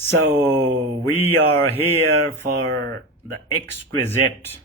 So, we are here for the exquisite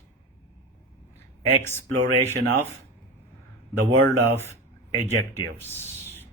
exploration of the world of adjectives.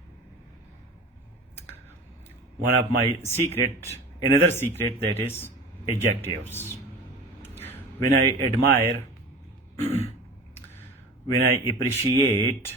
Another secret that is adjectives. When I admire, when I appreciate,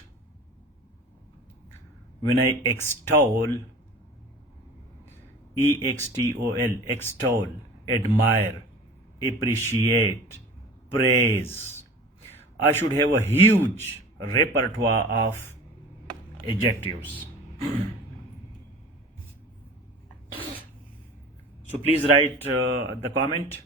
when I extol, extol, admire, appreciate, praise, I should have a huge repertoire of adjectives. So please write the comment.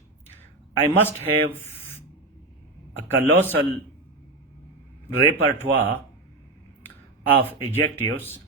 I must have a colossal repertoire of adjectives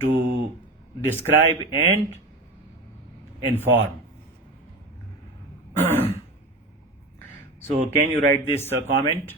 to describe and inform. So can you write this comment?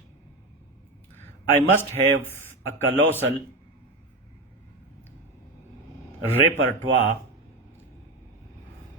I must have a colossal repertoire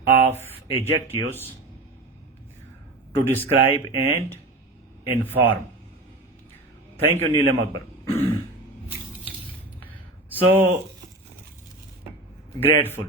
of adjectives to describe and inform. Thank you, Neelam Akbar. So, grateful,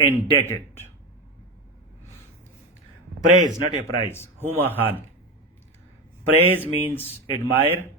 indebted, praise, not a prize, Huma Han. Praise means admire,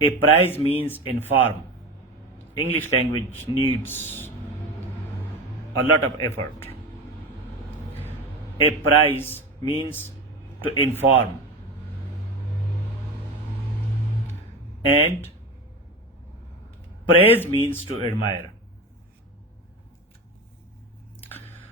a prize means inform. English language needs a lot of effort. A prize means to inform, and praise means to admire.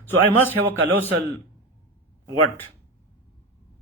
So I must have a colossal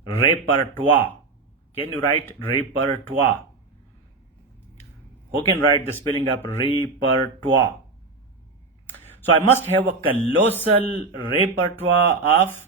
repertoire. Can you write repertoire? Who can write the spelling of repertoire? So I must have a colossal repertoire of,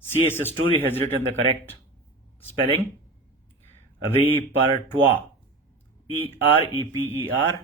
C.S. Story has written the correct spelling, repertoire, repertoire.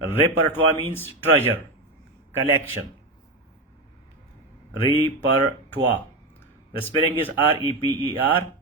Repertoire means treasure, collection. Repertoire. The spelling is repertoire.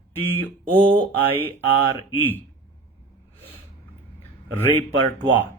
Repertoire.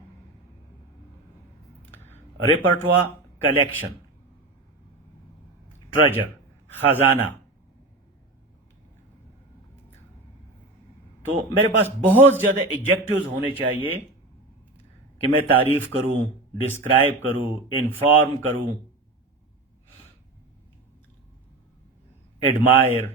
Repertoire, collection, treasure, खजाना. तो मेरे पास बहुत ज्यादा adjectives होने चाहिए कि मैं तारीफ करूं, डिस्क्राइब करूं, इन्फॉर्म करूं, admire,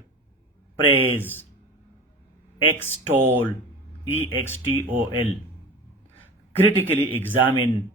praise, extol, EXTOL, critically examine,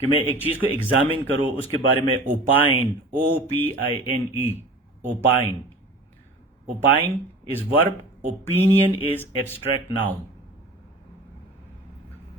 कि मैं एक चीज को एग्जामिन करूं, उसके बारे में opine, OPINE, opine. Opine is verb, opinion is abstract noun.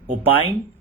Opine,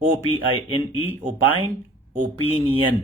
OPINE, opine, opinion.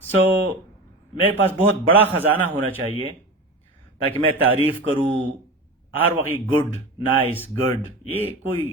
So, मेरे पास बहुत बड़ा खजाना होना चाहिए ताकि मैं तारीफ करूं हर वक्त. गुड, नाइस, गुड, ये कोई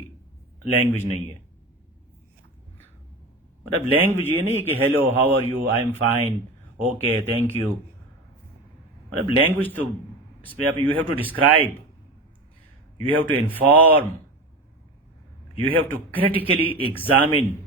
लैंग्वेज नहीं है. मतलब लैंग्वेज ये नहीं कि hello, how are you, I am fine, okay, thank you. मतलब लैंग्वेज तो इसमें आप you have to describe, you have to inform, you have to critically examine.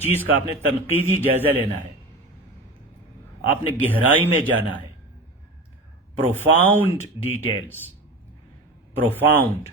चीज का आपने तनकीदी जायजा लेना है, आपने गहराई में जाना है. Profound details, profound,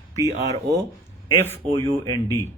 PROFOUND,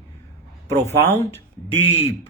profound, deep,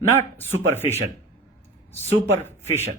not superficial. Superficial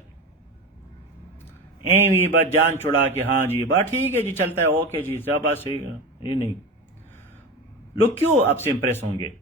एवी बात जान छुड़ा के हाँ जी बात ठीक है जी, चलता है, ओके जी, सब बात सही है. ये नहीं. लोग क्यों आपसे इंप्रेस होंगे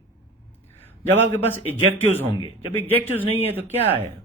जब आपके पास एडजेक्टिव्स होंगे? जब एडजेक्टिव्स नहीं है तो क्या है?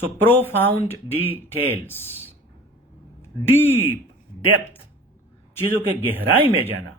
So profound details, deep, depth, चीजों के गहराई में जाना.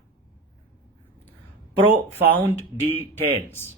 Profound details.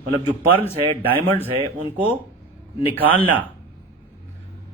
मतलब जो पर्ल्स है, डायमंड्स है, उनको निकालना,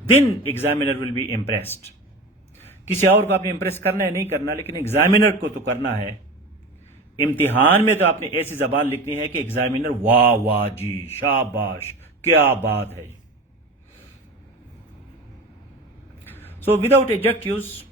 then examiner will be impressed. किसी और को आपने इम्प्रेस करना है, नहीं करना, लेकिन एग्जामिनर को तो करना है। इम्तिहान में तो आपने ऐसी जबान लिखनी है कि एग्जामिनर वाह वाह जी, शाबाश, क्या बात है। So without adjectives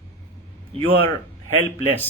you are helpless.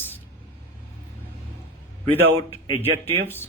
Without adjectives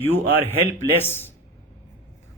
you are helpless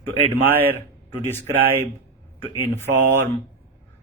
to admire, to describe, to inform,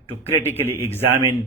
to critically examine।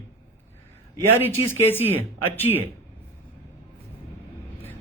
यार ये चीज कैसी है? अच्छी है,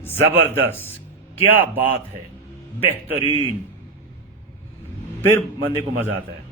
जबरदस्त, क्या बात है, बेहतरीन, फिर बंदे को मजा आता है।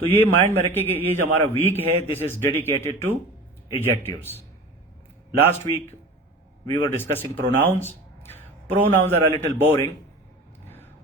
तो ये माइंड में रखिए कि ये जो हमारा वीक है, this is dedicated to adjectives. Last week we were discussing pronouns. Pronouns are a little boring,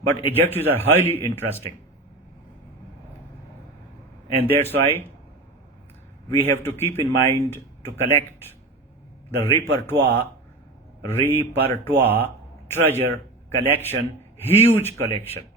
but adjectives are highly interesting. And that's why we have to keep in mind to collect the repertoire, treasure, collection, huge collection.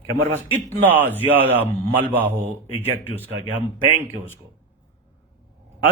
कि हमारे पास इतना ज्यादा मलबा हो adjectives का कि हम फेंक के उसको।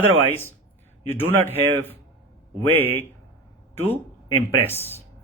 Otherwise, you do not have way to impress.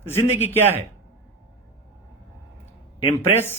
जिंदगी क्या है? Impress,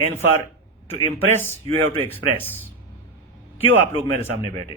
and for to impress you have to express. क्यों आप लोग मेरे सामने बैठे?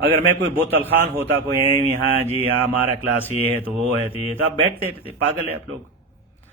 अगर मैं कोई बोतल खान होता, कोई हाँ जी हाँ हमारा क्लास ये है तो वो है तो ये, तो आप बैठते थे। पागल है आप लोग।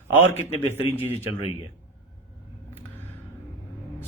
और कितनी बेहतरीन चीजें चल रही है।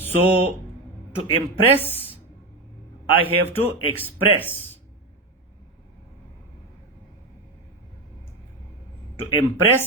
So to impress I have to express. To impress,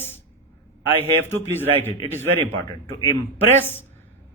I have to, please write it. It is very important. To impress,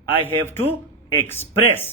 I have to express.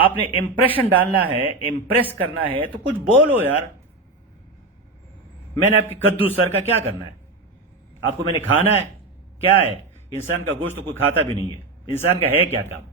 आपने इंप्रेशन डालना है, इंप्रेस करना है, तो कुछ बोलो यार। मैंने आपके कद्दू सर का क्या करना है? आपको मैंने खाना है? क्या है? इंसान का गोश्त तो कोई खाता भी नहीं है। इंसान का है क्या काम?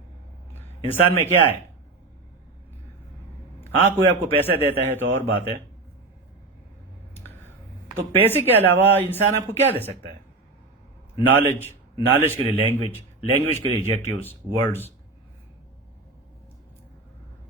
इंसान में क्या है? हां, कोई आपको पैसा देता है तो और बात है। तो पैसे के अलावा इंसान आपको क्या दे सकता है? नॉलेज, नॉलेज के लिए लैंग्वेज, लैंग्वेज के लिए एडजेक्टिव्स, वर्ड्स।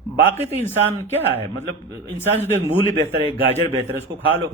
बाकी तो इंसान क्या है? मतलब इंसान से तो एक मूली बेहतर है, गाजर बेहतर है, उसको खा लो।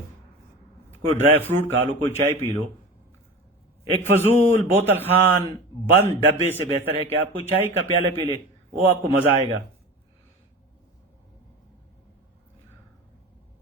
कोई ड्राई फ्रूट खा लो, कोई चाय पी लो। एक फजूल बोतल खान बंद डब्बे से बेहतर है कि आप कोई चाय का प्याला पी ले, वो आपको मजा आएगा।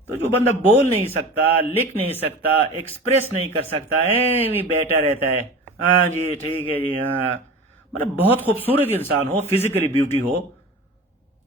तो जो बंदा बोल नहीं सकता, लिख नहीं सकता, एक्सप्रेस नहीं कर सकता, भी बैठा रहता है, हाँ जी ठीक है जी हाँ, मतलब बहुत खूबसूरत इंसान हो, फिजिकली ब्यूटी हो,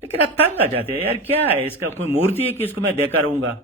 लेकिन आप तंग आ जाते हैं। यार क्या है इसका? कोई मूर्ति है कि इसको मैं देखा रहूंगा?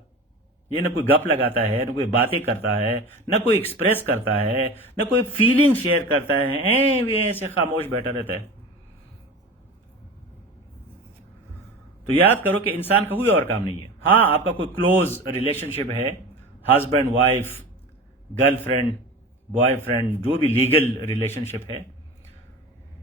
ये ना कोई गप लगाता है, ना कोई बातें करता है, ना कोई एक्सप्रेस करता है, ना कोई फीलिंग शेयर करता है, भी ऐसे खामोश बैठा रहता है। तो याद करो कि इंसान का कोई और काम नहीं है। हां, आपका कोई क्लोज रिलेशनशिप है, हस्बैंड वाइफ, गर्लफ्रेंड, बॉयफ्रेंड, जो भी लीगल रिलेशनशिप है,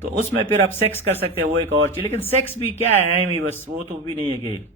तो उसमें फिर आप सेक्स कर सकते हैं, वो एक और चीज। लेकिन सेक्स भी क्या है? बस वो तो भी नहीं है कि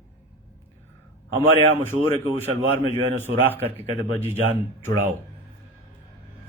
हमारे यहां मशहूर है कि वो शलवार में जो है ना सुराख करके कहते बस जी जान छुड़ाओ,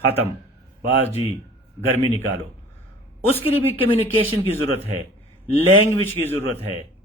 खत्म, बस जी गर्मी निकालो। उसके लिए भी कम्युनिकेशन की जरूरत है, लैंग्वेज की जरूरत है,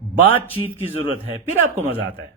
बातचीत की जरूरत है, फिर आपको मजा आता है।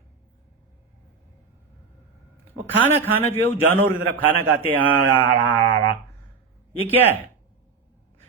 वो खाना खाना जो है वो जानवर की तरफ खाना खाते हैं, ये क्या है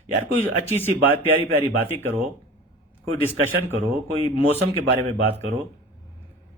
यार? कोई अच्छी सी बात, प्यारी प्यारी बातें करो, कोई डिस्कशन करो, कोई मौसम के बारे में बात करो,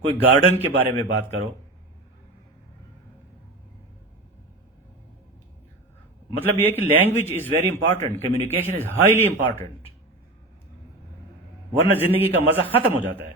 कोई गार्डन के बारे में बात करो। मतलब यह कि language is very important, communication is highly important, वरना जिंदगी का मजा खत्म हो जाता है।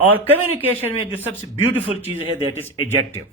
और कम्युनिकेशन में जो सबसे ब्यूटीफुल चीज है दैट इज एडजेक्टिव,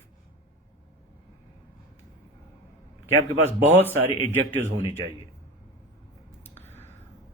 कि आपके पास बहुत सारे एडजेक्टिव्स होने चाहिए।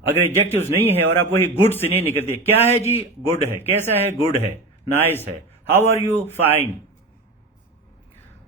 अगर एडजेक्टिव्स नहीं है और आप वही गुड से नहीं निकलते, क्या है जी? गुड है। कैसा है? गुड है, नाइस है। How are you? फाइन।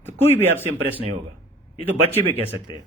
तो कोई भी आपसे इंप्रेस नहीं होगा। ये तो बच्चे भी कह सकते हैं।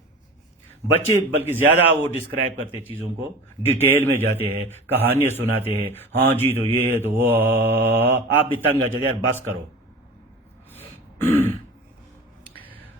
बच्चे बल्कि ज्यादा वो डिस्क्राइब करते हैं चीजों को, डिटेल में जाते हैं, कहानियां सुनाते हैं, हाँ जी तो ये है तो वो, आप भी तंग आ जाते यार, बस करो।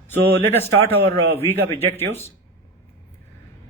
So let us start our week of adjectives,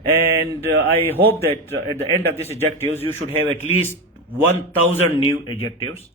and I hope that at the end of these adjectives you should have at least 1000 new adjectives.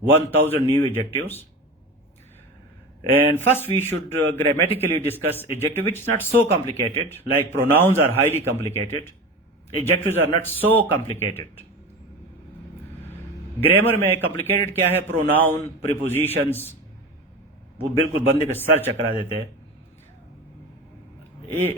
1000 new adjectives. And first we should grammatically discuss adjective, which is not so complicated. Like pronouns are highly complicated, adjectives are not so complicated. Grammar में complicated क्या है? Pronoun, prepositions, वो बिल्कुल बंदे का sir चकरा देते हैं।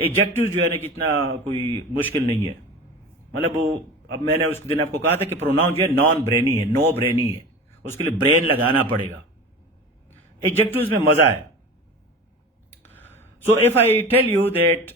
एडजेक्टिव जो है ना, कितना कोई मुश्किल नहीं है। मतलब वो, अब मैंने उस दिन आपको कहा था कि प्रोनाउन जो है नॉन ब्रेनी है, नो ब्रेनी है, उसके लिए ब्रेन लगाना पड़ेगा। एडजेक्टिव्स में मजा है। So if I tell you that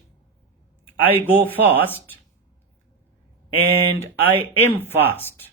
I go fast and I am fast,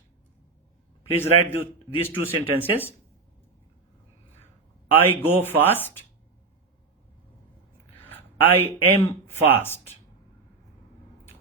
please write these two sentences. I go fast, I am fast.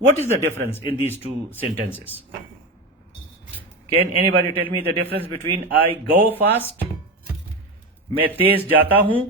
What is the difference in these two sentences? Can anybody tell me the difference between I go fast, मैं तेज जाता हूं,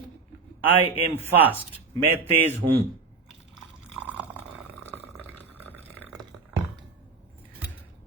I am fast, मैं तेज हूं?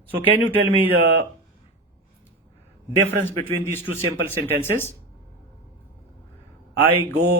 So can you tell me the difference between these two simple sentences? I go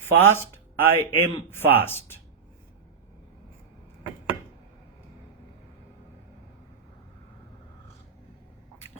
fast, I am fast.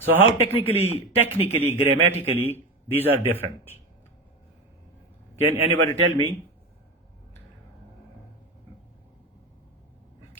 So how technically, grammatically, these are different? Can anybody tell me?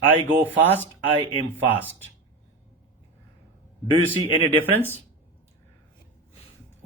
I go fast, I am fast. Do you see any difference?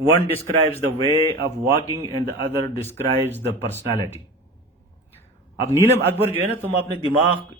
One describes the way of walking and the other describes the personality. अब नीलम अकबर जो है ना, तुम अपने दिमाग,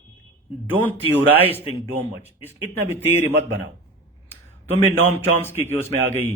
don't theorise think do much, इतना भी theory मत बनाओ। तुम भी नॉम चॉम्स्की की उसमें आ गई,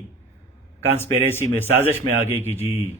कॉन्स्पिरेसी में, साजिश में आ गई कि जी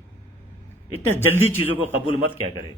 इतने जल्दी चीजों को कबूल मत क्या करे,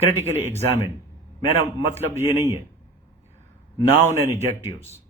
क्रिटिकली एग्जामिन। मेरा मतलब ये नहीं है। Noun and adjectives,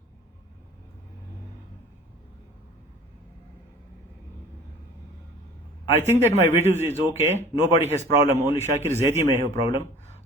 I think that my videos is okay. Nobody has problem. Only Shakir Zaidi may have problem.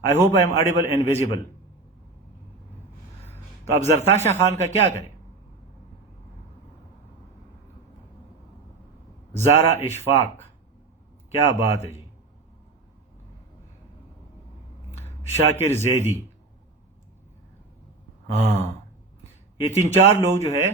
I hope I am audible and visible. तो अब जरताशा खान का क्या करें? ज़ारा इशफाक, क्या बात है जी। शाकिर जैदी, हाँ, ये 3-4 लोग जो है,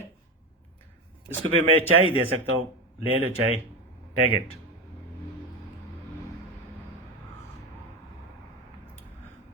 इसको पे मैं चाय दे सकता हूं। ले लो चाय, take it.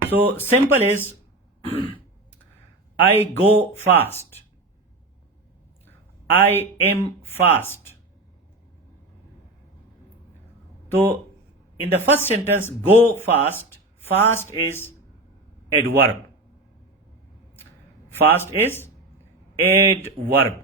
So simple is I go fast, I am fast. So in the first sentence, go fast, fast is adverb. Fast is adverb.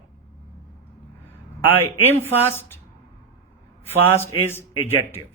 I am fast, fast is adjective.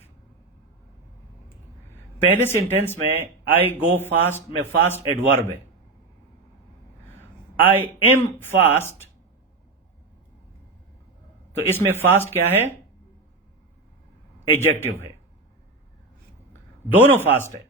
पहले सेंटेंस में आई go fast में fast adverb है, आई am fast, तो इसमें fast क्या है? Adjective है। दोनों फास्ट है।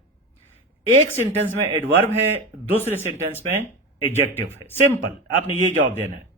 एक सेंटेंस में एडवर्ब है, दूसरे सेंटेंस में एडजेक्टिव है। सिंपल, आपने ये जवाब देना है।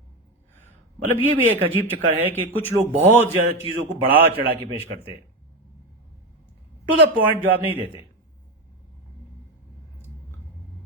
मतलब ये भी एक अजीब चक्कर है कि कुछ लोग बहुत ज्यादा चीजों को बढ़ा चढ़ा के पेश करते हैं, टू द पॉइंट जवाब नहीं देते,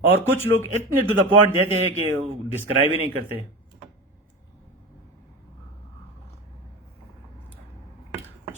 और कुछ लोग इतने टू द पॉइंट देते हैं कि डिस्क्राइब ही नहीं करते।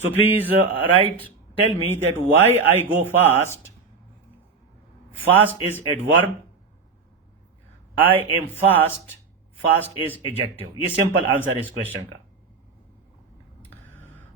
So please right, tell me that why I go fast, fast is adverb, I am fast, fast is adjective. ये सिंपल आंसर है इस क्वेश्चन का।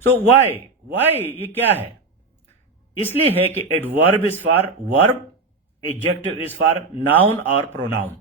सो व्हाई ये क्या है? इसलिए है कि adverb is for verb, adjective is for noun और प्रोनाउन।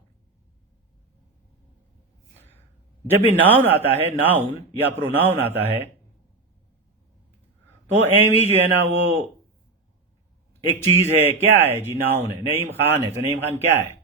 जब भी नाउन आता है, नाउन या प्रोनाउन आता है, तो एम जो है ना, वो एक चीज है, क्या है जी? नाउन है, नईम खान है, तो नईम खान क्या है?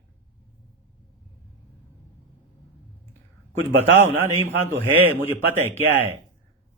कुछ बताओ ना। नईम खान तो है, मुझे पता है क्या है।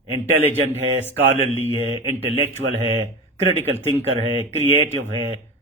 इंटेलिजेंट है, स्कॉलरली है, इंटेलेक्चुअल है, क्रिटिकल थिंकर है, क्रिएटिव है,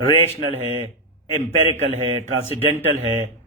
रेशनल है, एम्पेरिकल है, ट्रांसेंडेंटल है।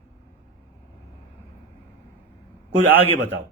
कुछ आगे बताओ।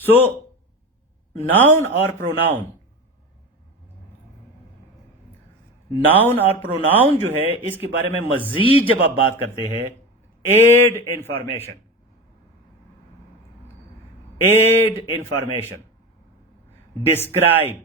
सो नाउन और प्रोनाउन, नाउन और प्रोनाउन जो है, इसके बारे में मजीद जब आप बात करते हैं, add information, add information, describe,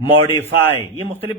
modify, ये मुख्तलिफ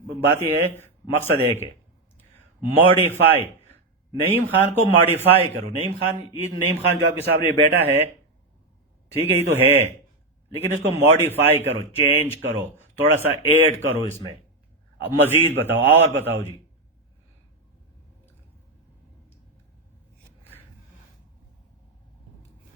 बातें है, मकसद एक है। मॉडिफाई, नईम खान को मॉडिफाई करो। नईम खान, ये नईम खान जो आपके सामने बैठा है, ठीक है, ये तो है, लेकिन इसको मॉडिफाई करो, चेंज करो, थोड़ा सा ऐड करो इसमें। अब मजीद बताओ, और बताओ जी।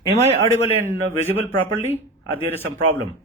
Am I audible and visible properly, or there is some problem?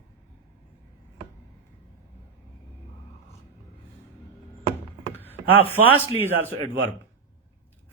Fastly is also adverb.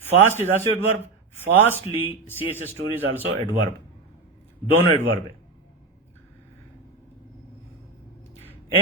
Fast is also adverb. Fastly, CSS story is also adverb. दोनों adverb है।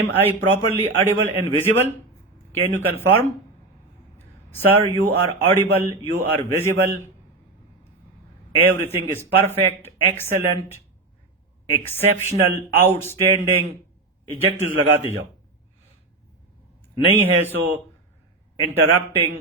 Am I properly audible and visible? Can you confirm? Sir, you are audible, you are visible. Everything is perfect, excellent, exceptional, outstanding. Adjectives लगाते जाओ। नहीं है सो interrupting,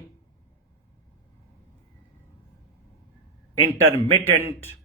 intermittent.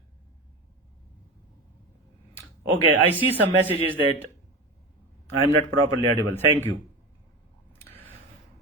Okay, I see some messages that I am not properly audible. Thank you.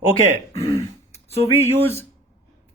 Okay, so we use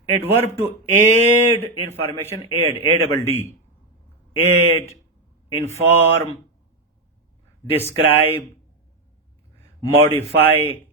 adverb to aid information. Aid, A-double-D. Aid, inform, describe, modify.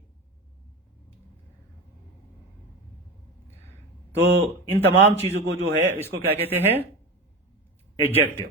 तो इन तमाम चीजों को जो है, इसको क्या कहते हैं? एडजेक्टिव।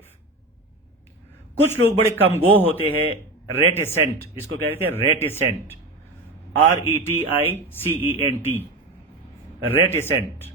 कुछ लोग बड़े कमगो होते हैं, रेटिसेंट, इसको क्या कहते हैं? Reticent, RETICENT, reticent.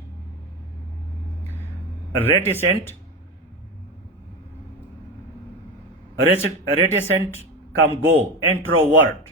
Reticent, reticent, कमगो, इंट्रोवर्ट,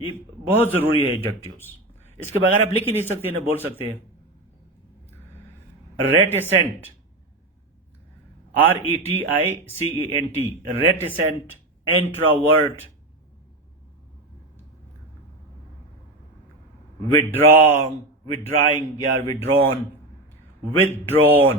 ये बहुत जरूरी है एडजेक्टिव्स। इसके बगैर आप लिख ही नहीं सकते, ना बोल सकते हैं। reticent, RETICENT, reticent, introvert, withdrawing या withdrawn, withdrawn,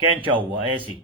कैंचा हुआ, ऐसी।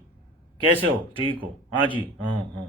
कैसे हो? ठीक हो? हाँ जी, हाँ।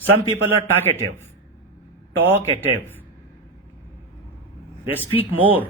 Some people are talkative, they speak more,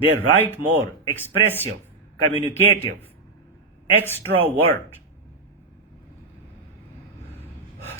they write more, expressive, communicative, extrovert.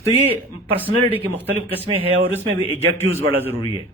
तो ये पर्सनैलिटी की मुख्तलिफ किस्में हैं, और इसमें भी एडजेक्टिव्स बड़ा जरूरी है।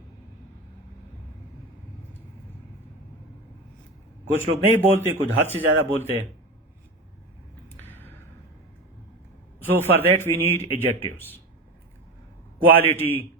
कुछ लोग नहीं बोलते, कुछ हद से ज्यादा बोलते हैं। So for that we need adjectives. Quality,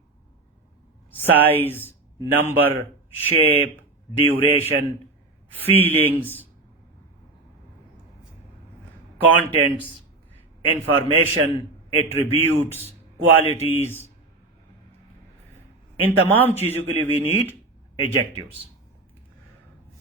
size, number, shape, duration, feelings, contents, information, attributes, qualities. इन तमाम चीजों के लिए we need adjectives.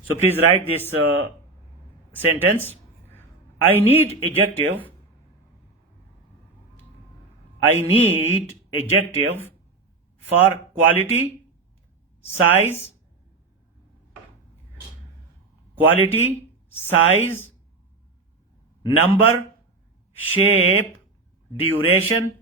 So please write this sentence. I need adjective for quality, size, number, shape, duration,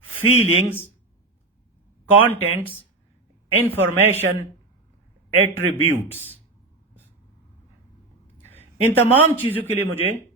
feelings, contents, information, attributes. इन तमाम चीजों के लिए मुझे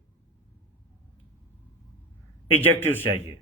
adjectives चाहिए।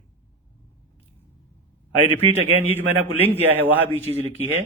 आई रिपीट अगेन, ये जो मैंने आपको लिंक दिया है वहां भी चीजें लिखी है।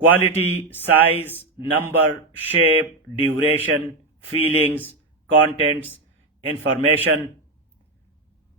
Quality, size, number, shape, duration, feelings, contents, information,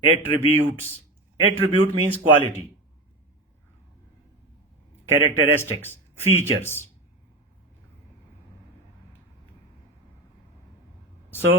attributes. Attribute means quality, characteristics, features. So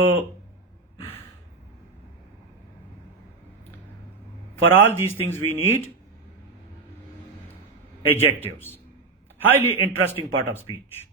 for all these things we need adjectives. Highly interesting part of speech.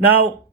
Now,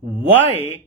why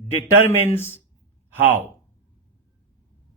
determines how.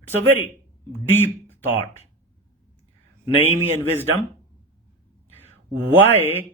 It's a very deep thought. Naimi and wisdom. Why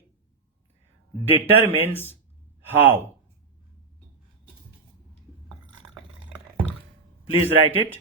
determines how. Please write it.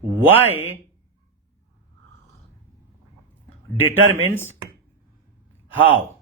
Why determines how.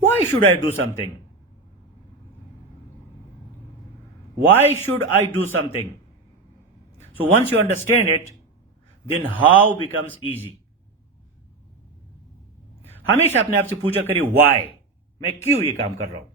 Why should I do something? Why should I do something? So once you understand it, then how becomes easy. हमेशा अपने आप से पूछा करिए why, मैं क्यों ये काम कर रहा हूं.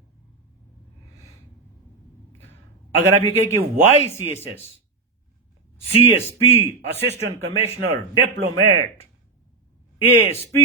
अगर आप ये कहें कि why CSS, CSP, assistant commissioner, diplomat, ASP,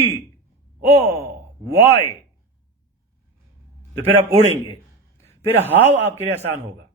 why, तो फिर आप उड़ेंगे. फिर हाउ आपके लिए आसान होगा,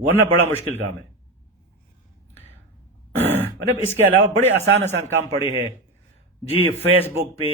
वरना बड़ा मुश्किल काम है. मतलब इसके अलावा बड़े आसान आसान काम पड़े हैं जी. फेसबुक पे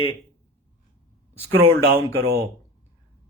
स्क्रॉल डाउन करो,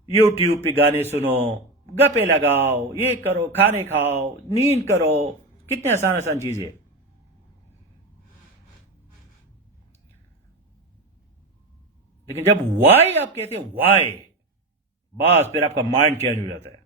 यूट्यूब पे गाने सुनो, गप्पे लगाओ, ये करो, खाने खाओ, नींद करो. कितने आसान आसान चीजें. लेकिन जब वाई आप कहते हैं वाई, बस फिर आपका माइंड चेंज हो जाता है.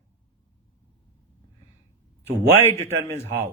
सो वाई डिटरमिन्स हाउ.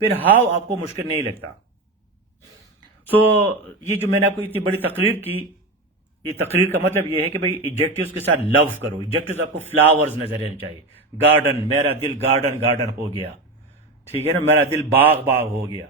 फिर हाउ आपको मुश्किल नहीं लगता. सो ये जो मैंने आपको इतनी बड़ी तकरीर की, ये तकरीर का मतलब ये है कि भाई एडजेक्टिव्स के साथ लव करो. एडजेक्टिव्स आपको फ्लावर्स नजर आने चाहिए. गार्डन, मेरा दिल गार्डन गार्डन हो गया. ठीक है ना, मेरा दिल बाग बाग हो गया.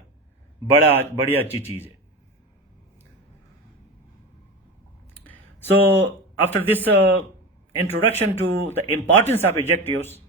बड़ी अच्छी चीज है. So after this introduction to the importance of adjectives,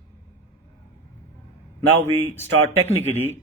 now we start technically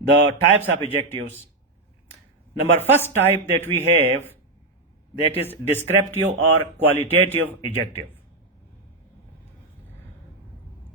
the types of adjectives. First type that we have, that is descriptive or qualitative adjective.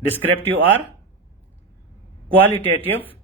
Descriptive or qualitative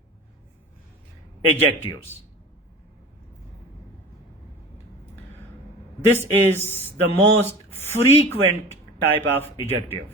adjectives. This is the most frequent type of adjective.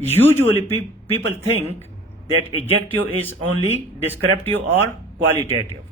Usually people think that adjective is only descriptive or qualitative.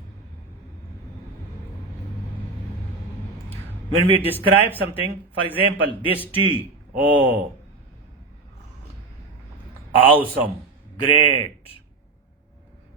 When we describe something, for example, this tea, awesome, great,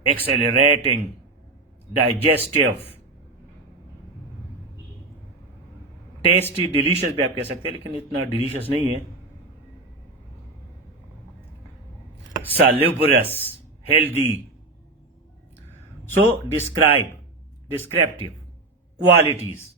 accelerating, digestive, tasty, delicious भी आप कह सकते हैं, लेकिन इतना delicious नहीं है. salubrious, healthy. So descriptive qualities.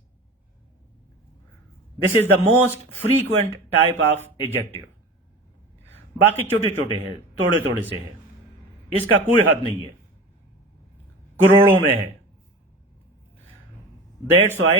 This is the most frequent type of adjective. बाकी छोटे छोटे हैं, थोड़े थोड़े से है, इसका कोई हद नहीं है, करोड़ों में है. That's why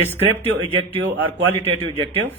descriptive adjective or qualitative adjective,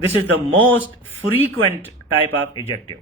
this is the most frequent type of adjective.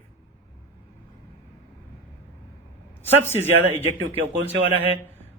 सबसे ज्यादा एडजेक्टिव क्यों कौन से वाला है?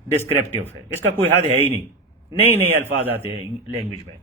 डिस्क्रिप्टिव है. इसका कोई हद है ही नहीं. नए नए अल्फाज आते हैं लैंग्वेज में.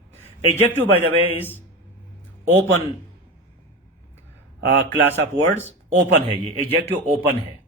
Adjective by the way is open class of words. Open है ये एडजेक्टिव, ओपन है.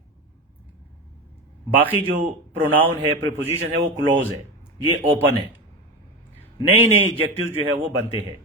बाकी जो प्रोनाउन है, प्रीपोजिशन है, वो क्लोज है. ये ओपन है. नए नए एडजेक्टिव जो है वो बनते हैं.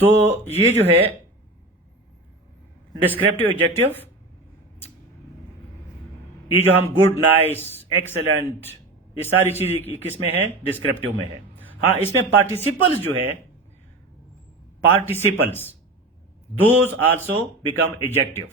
तो ये जो है डिस्क्रिप्टिव एडजेक्टिव, ये जो हम गुड, नाइस, एक्सेलेंट, ये सारी चीजें किस में है? डिस्क्रिप्टिव में है. हाँ, इसमें पार्टिसिपल्स जो है, participles those also become adjective.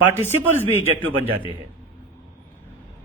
Participles भी एडजेक्टिव बन जाते हैं।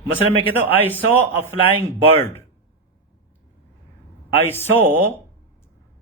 मसलन मैं कहता हूं I saw a flying bird. I saw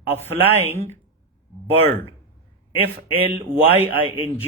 a flying bird, FLYING,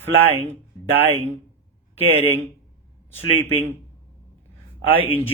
flying, dying, carrying, sleeping, ING।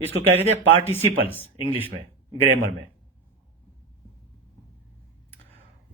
इसको क्या कहते हैं? पार्टिसिपल्स इंग्लिश में, ग्रामर में।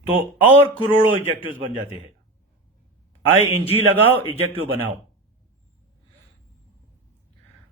तो और करोड़ों एडजेक्टिव्स बन जाते हैं। ING लगाओ, एडजेक्टिव बनाओ।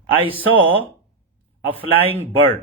आई saw a flying bird,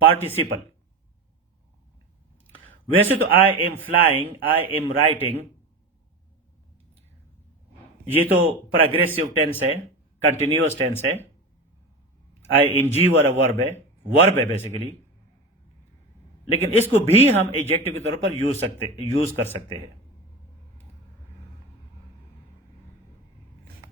participle. वैसे तो I am flying, I am writing, ये तो प्रोग्रेसिव टेंस है, कंटिन्यूअस टेंस है। ING वाला वर्ब है बेसिकली। लेकिन इसको भी हम एडजेक्टिव के तौर पर यूज कर सकते हैं।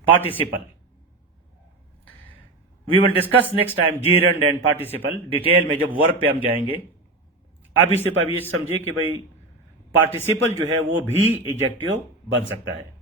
Participle we will discuss next time gerund and participle detail में, जब वर्ब पे हम जाएंगे। अभी सिर्फ अब ये समझिए कि भाई पार्टिसिपल जो है वो भी एडजेक्टिव बन सकता है।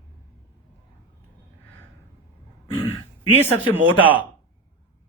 ये सबसे मोटा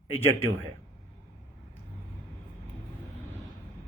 एडजेक्टिव है।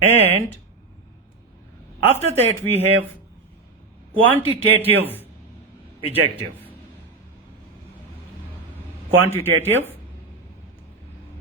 And after that we have quantitative adjective. Quantitative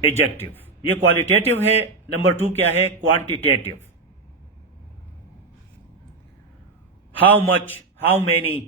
adjective, ये क्वालिटेटिव है। नंबर 2 क्या है? Quantitative. How much, how many.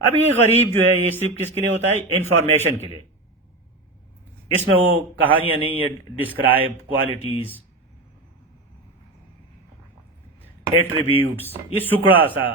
अब ये गरीब जो है, ये सिर्फ किसके लिए होता है? इंफॉर्मेशन के लिए। इसमें वो कहानियां नहीं है, डिस्क्राइब, क्वालिटीज, एट्रीब्यूट्स, ये सुकड़ा सा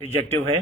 एडजेक्टिव है।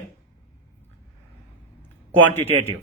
Quantitative,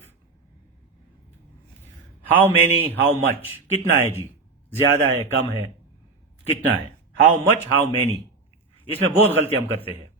how many, how much, कितना है जी, ज्यादा है, कम है, कितना है। हाउ मच, हाउ मेनी, इसमें बहुत गलती हम करते हैं।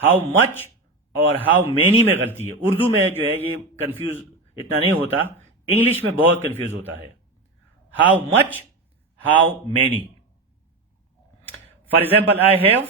हाउ मच और हाउ मेनी में गलती है। उर्दू में जो है ये कंफ्यूज इतना नहीं होता, इंग्लिश में बहुत कंफ्यूज होता है। How much, how many. For example, I have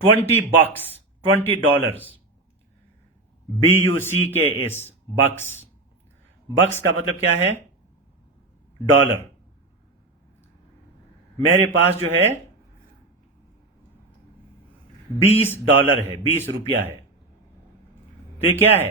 $20, $20, BUCKS, बक्स। बक्स का मतलब क्या है? डॉलर। मेरे पास जो है $20 है, 20 रुपया है। तो ये क्या है?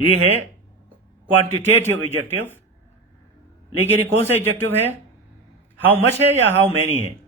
ये है क्वांटिटेटिव एडजेक्टिव। लेकिन ये कौन सा एडजेक्टिव है? हाउ मच है या हाउ मेनी है?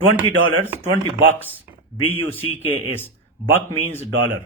$20, $20, BUCKS, buck means dollar.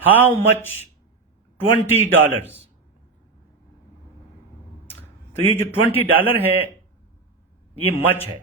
How much? $20। तो ये जो $20 है ये मच है,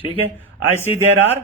ठीक है। आई सी देयर आर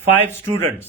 5 स्टूडेंट्स,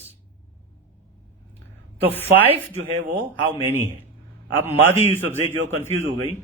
तो 5 जो है वो हाउ मेनी है। अब मादी यूसुफ जे जो कंफ्यूज हो गई।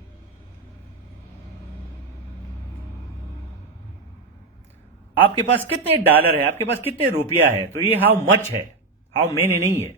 आपके पास कितने डॉलर है, आपके पास कितने रुपया है, तो ये हाउ मच है, हाउ मेनी नहीं है।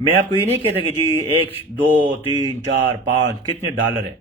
मैं आपको ये नहीं कहता कि जी 1, 2, 3, 4, 5 कितने डॉलर है।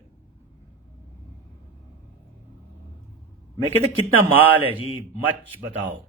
मैं कहता कितना माल है जी, मच बताओ।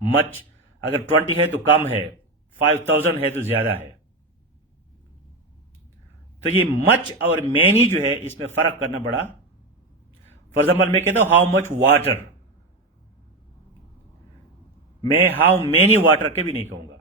मच अगर 20 है तो कम है, 5000 है तो ज्यादा है। तो ये मच और मेनी जो है इसमें फर्क करना बड़ा। फॉर एग्जाम्पल, मैं कहता हूं हाउ मच वाटर, मैं हाउ मेनी वाटर के भी नहीं कहूंगा,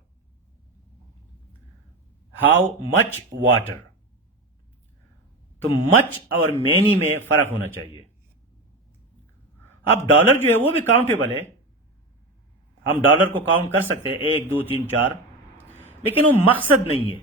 हाउ मच वाटर। तो मच और मेनी में फर्क होना चाहिए। अब डॉलर जो है वो भी काउंटेबल है, हम डॉलर को काउंट कर सकते हैं 1, 2, 3, 4, लेकिन वो मकसद नहीं है।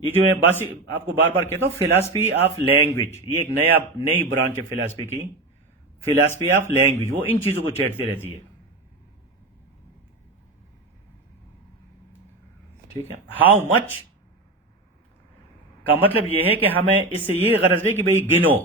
ये जो मैं बासी आपको बार बार कहता हूं, फिलॉसफी ऑफ लैंग्वेज, ये एक नई ब्रांच है फिलॉसफी की, फिलॉसफी ऑफ लैंग्वेज। वो इन चीजों को छेड़ती रहती है, ठीक है। हाउ मच का मतलब यह है कि हमें इससे ये गरज है कि भाई गिनो,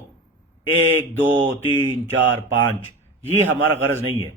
1 2 3 4 5, ये हमारा गरज नहीं है।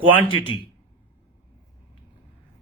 क्वांटिटी,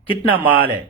कितना माल है,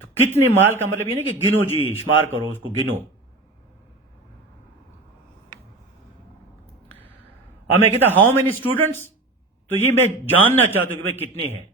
तो कितने माल का मतलब ये नहीं कि गिनो जी, शुमार करो, उसको गिनो। और मैं कहता हाउ मेनी स्टूडेंट्स, तो ये मैं जानना चाहता हूं कि भाई कितने हैं।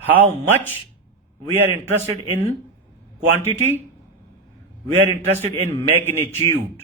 How much we are interested in quantity, we are interested in magnitude,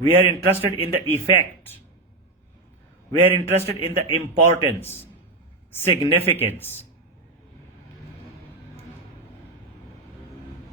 we are interested in the effect, we are interested in the importance, significance.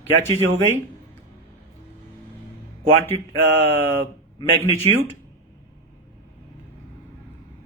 क्या चीजें हो गई? Quantity, magnitude,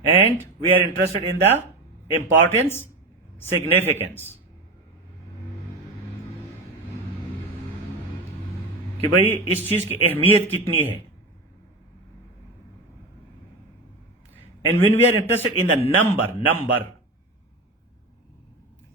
and we are interested in the importance, significance, कि भाई इस चीज की अहमियत कितनी है। And when we are interested in the number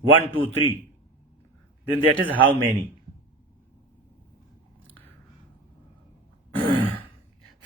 1 2 3, then that is how many.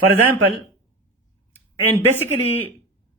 For example, and basically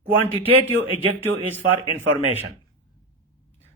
quantitative adjective is for information.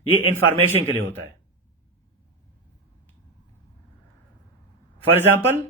ये information के लिए होता है। For example,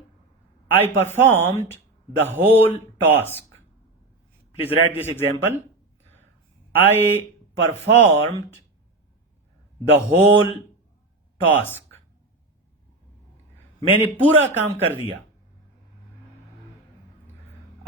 I performed the whole task. Please write this example. I performed the whole task. मैंने पूरा काम कर दिया।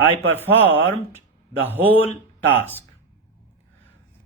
I performed the whole task.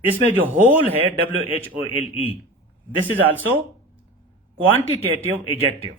इसमें जो whole है, WHOLE, this is also quantitative adjective.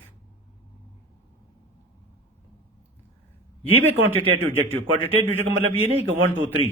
ये भी क्वांटिटेटिव एडजेक्टिव। क्वांटिटेटिव एडजेक्टिव का मतलब ये नहीं कि 1 2 3।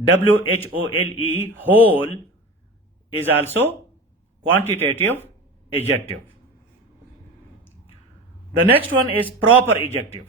WHOLE, whole, is also quantitative adjective. The next one is proper adjective.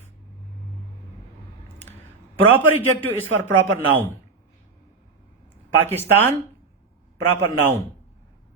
Proper adjective is for proper noun. Pakistan, proper noun.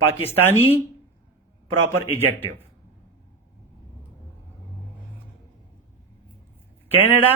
Pakistani, proper adjective. Canada,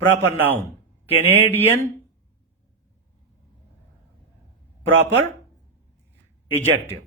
proper noun. Canadian, proper adjective.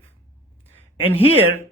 And here,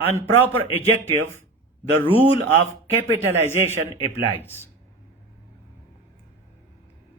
on proper adjective, the rule of capitalization applies.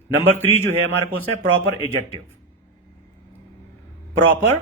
Number 3 जो है हमारा कौन सा है? Proper adjective. Proper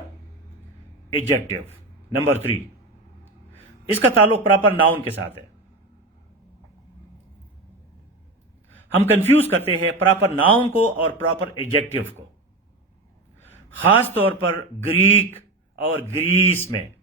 adjective number 3, इसका ताल्लुक proper noun के साथ है। हम कंफ्यूज करते हैं प्रॉपर नाउन को और प्रॉपर एडजेक्टिव को, खास तौर पर ग्रीक और ग्रीस में।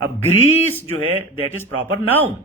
अब ग्रीस जो है that is proper noun,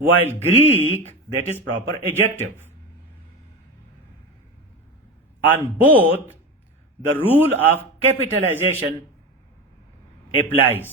while Greek that is proper adjective. On both, the rule of capitalization applies.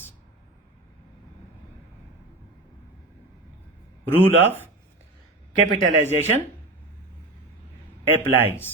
Rule of capitalization applies.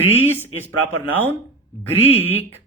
Greece is proper noun, Greek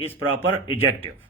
is proper adjective.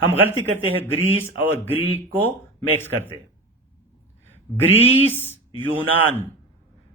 हम गलती करते हैं Greece और Greek को mix करते हैं। Greece यूनान,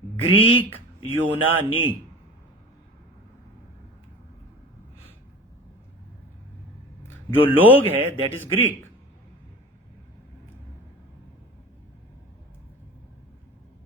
Greek यूनानी। जो लोग हैं दैट इज ग्रीक।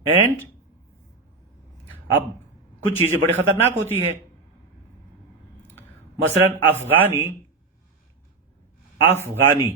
एंड अब कुछ चीजें बड़ी खतरनाक होती है, मसलन अफगानी। अफगानी,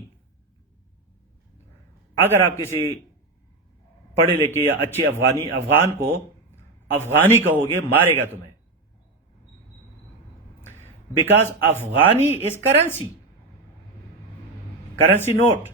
अगर आप किसी पढ़े लिखे या अच्छे अफगान को अफगानी कहोगे, मारेगा तुम्हें, because Afghani is currency, currency note.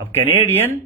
अब कैनेडियन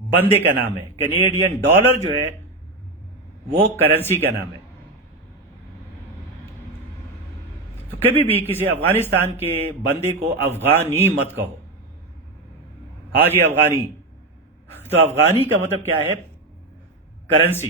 बंदे का नाम है, कैनेडियन डॉलर जो है वो करेंसी का नाम है। तो कभी भी किसी अफगानिस्तान के बंदे को अफगानी मत कहो। हाँ जी अफगानी। तो अफगानी का मतलब क्या है? Currency.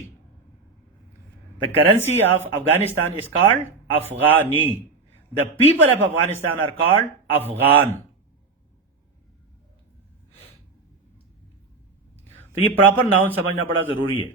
The currency of Afghanistan is called Afghani. The people of Afghanistan are called Afghan. तो ये प्रॉपर नाउन समझना बड़ा जरूरी है।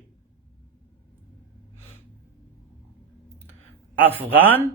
Afghan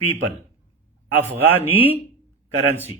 people, Afghani currency,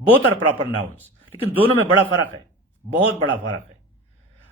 both are proper nouns, लेकिन दोनों में बड़ा फर्क है, बहुत बड़ा फर्क है।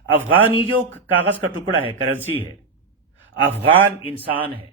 अफगानी जो कागज का टुकड़ा है, करेंसी है। अफगान इंसान है,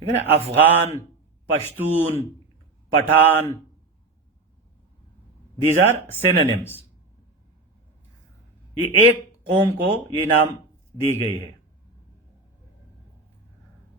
ठीक है ना। Afghan, Pashtun, Pathan, these are synonyms. ये एक कौम को ये नाम दी गई है।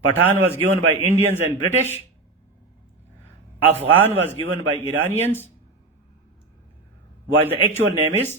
Pathan was given by Indians and British. Afghan was given by Iranians, while the actual name is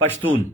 Pashtun.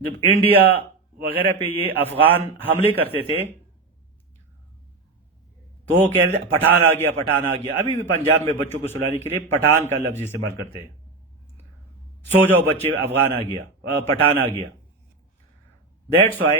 जब इंडिया वगैरह पे ये अफगान हमले करते थे तो वो कह रहे थे पठान आ गया, पठान आ गया। अभी भी पंजाब में बच्चों को सुलाने के लिए पठान का लफ्ज इस्तेमाल करते हैं। सो जाओ बच्चे, अफगान आ गया, पठान आ गया। That's why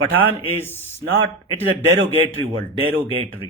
Pathan is not, it is a derogatory word, derogatory.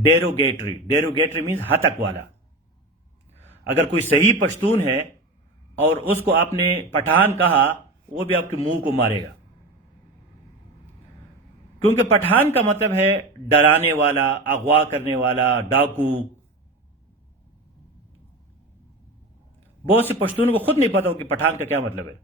Derogatory. Derogatory means हतक वाला। अगर कोई सही पश्तून है और उसको आपने पठान कहा, वो भी आपके मुंह को मारेगा, क्योंकि पठान का मतलब है डराने वाला, अगवा करने वाला, डाकू। बहुत से पश्तूनों को खुद नहीं पता हो कि पठान का क्या मतलब है।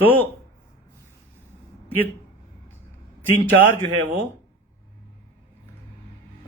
तो ये 3-4 जो है वो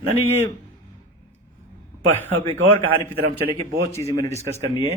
नहीं, ये अब एक और कहानी की तरफ हम चले कि बहुत चीजें मैंने डिस्कस करनी है।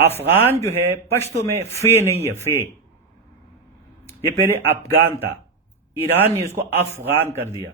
अफगान जो है पश्तो में फे नहीं है, फे। ये पहले अफगान था, ईरान ने उसको अफगान कर दिया,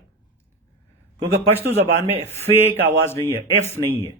क्योंकि पश्तो जबान में फे का आवाज नहीं है, एफ नहीं है।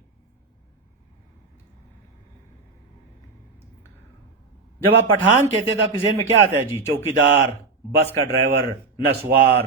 जब आप पठान कहते हैं तो आपके ज़हन में क्या आता है जी? चौकीदार, बस का ड्राइवर, नसवार।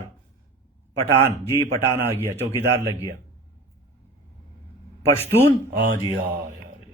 पठान जी, पठान आ गया, चौकीदार लग गया। पश्तून, हाँ जी, हाँ यार,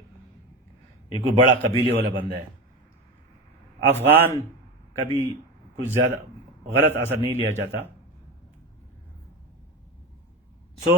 ये कोई बड़ा कबीले वाला बंदा है। अफगान कभी कुछ ज्यादा गलत असर नहीं लिया जाता। So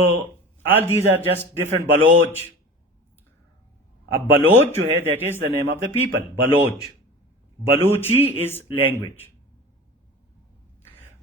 all these are just different. Baloch, अब बलोच जो है that is the name of the people, Baloch. Balochi is language.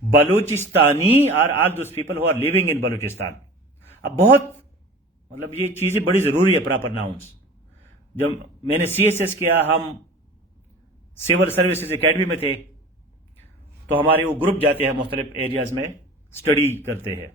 Balochistani are all those people who are living in Balochistan. अब बहुत मतलब ये चीजें बड़ी जरूरी है, प्रॉपर नाउंस। जब मैंने CSS किया, हम सिविल सर्विसेज एकेडमी में थे, तो हमारे वो ग्रुप जाते हैं मुख्तलिफ एरियाज में, स्टडी करते हैं।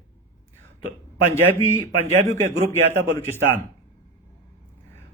तो पंजाबियों का ग्रुप गया था बलूचिस्तान।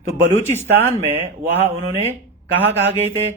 तो बलूचिस्तान में वहां उन्होंने कहाँ गए थे?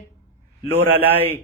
लोरालाई,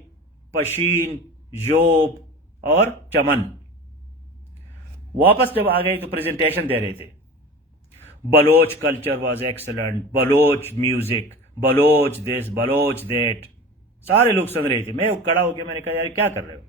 पशीन, योब और चमन। वापस जब आ गए तो प्रेजेंटेशन दे रहे थे। Baloch culture was excellent, Baloch music, Baloch this, Baloch that. सारे लोग सुन रहे थे। मैं खड़ा हो गया, मैंने कहा यार क्या कर रहे हो?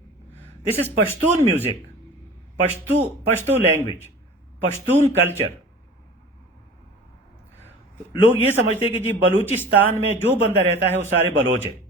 This is Pashtun music, Pashto language, Pashtun culture. लोग ये समझते हैं कि जी बलूचिस्तान में जो बंदा रहता है वो सारे बलोच है।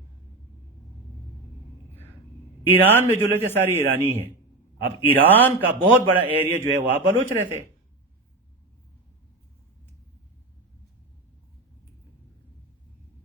ईरान में जो लोग थे सारे ईरानी हैं। अब ईरान का बहुत बड़ा एरिया जो है वहां बलोच रहते हैं।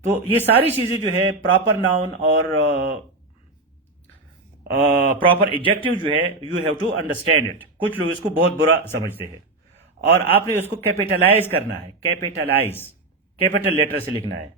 तो ये सारी चीजें जो है प्रॉपर नाउन और प्रॉपर एडजेक्टिव जो है, you have to understand it. कुछ लोग इसको बहुत बुरा समझते हैं और आपने उसको कैपिटलाइज करना है। कैपिटलाइज, कैपिटल लेटर से लिखना है।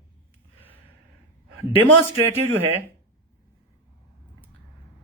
डेमोन्स्ट्रेटिव जो है,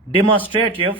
demonstrative,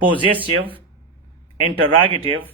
possessive, interrogative,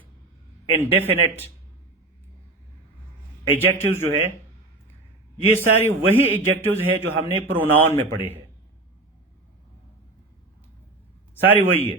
indefinite adjectives जो है, ये सारी वही एडजेक्टिव्स है जो हमने प्रोनाउन में पढ़े हैं। सारी वही है।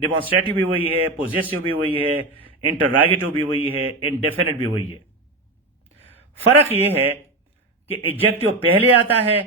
डेमोन्स्ट्रेटिव भी वही है, पोजेसिव भी वही है, इंटररोगेटिव भी वही है, इंडेफिनिट भी वही है। फर्क यह है कि एडजेक्टिव पहले आता है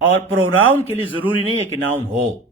और प्रोनाउन के लिए जरूरी नहीं है कि नाउन हो।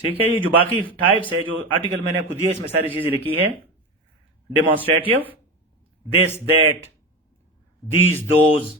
ठीक है, ये जो बाकी टाइप्स है, जो आर्टिकल मैंने आपको दिया, इसमें सारी चीजें लिखी है। Demonstrative, this, that, these, those,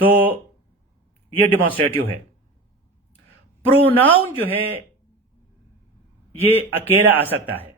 तो ये डेमोन्स्ट्रेटिव है। प्रोनाउन जो है ये अकेला आ सकता है।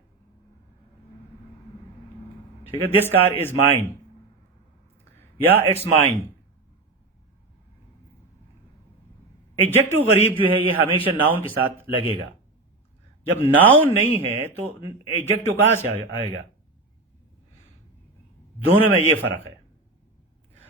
ठीक है, दिस कार इज माइन या इट्स माइन। एडजेक्टिव गरीब जो है ये हमेशा नाउन के साथ लगेगा। जब नाउन नहीं है तो एडजेक्टिव कहां से आएगा? दोनों में ये फर्क है।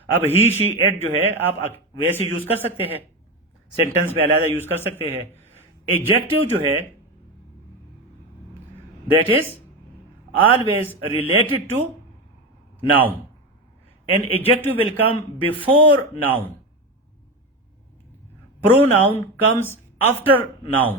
अब ही, शी, इट जो है आप वैसे यूज कर सकते हैं, सेंटेंस में अलग यूज कर सकते हैं। एडजेक्टिव जो है that is always related to noun and adjective will come before noun. Pronoun comes after noun,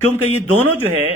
क्योंकि ये दोनों जो है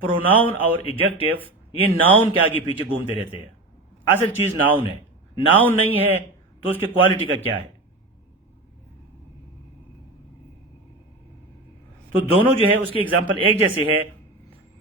प्रोनाउन और एडजेक्टिव ये नाउन के आगे पीछे घूमते रहते हैं। असल चीज नाउन है, नाउन नहीं है तो उसकी क्वालिटी का क्या है? तो दोनों जो है उसके एग्जांपल एक जैसे है।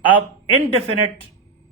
अब इनडेफिनेट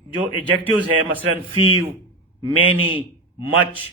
जो एडजेक्टिव्स है, मसलन few, many, much,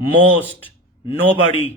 most, nobody,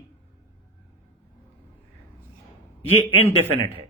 ये इनडेफिनेट है,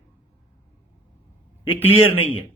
ये क्लियर नहीं है।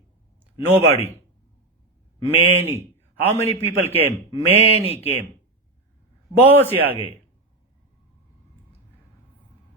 Nobody, many, how many people came, many came, बहुत से आ गए।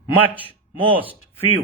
Much, most, few.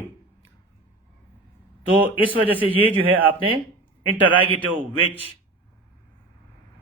तो इस वजह से ये जो है आपने interrogative,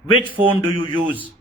which phone do you use,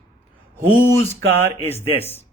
whose car is this,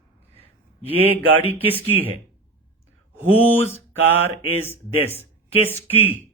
ये गाड़ी किसकी है? हुज कार इज दिस, किसकी।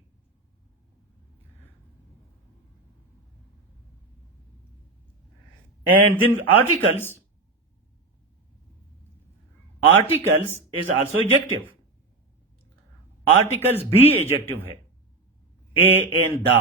And then articles is also adjective. Articles भी adjective है। A and the,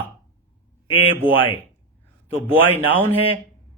a boy, तो boy noun है,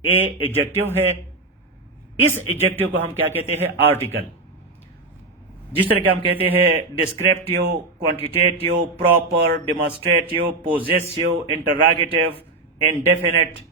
a adjective है। इस adjective को हम क्या कहते हैं? आर्टिकल। जिस तरह के हम कहते हैं descriptive, quantitative, proper, demonstrative, possessive, interrogative, indefinite.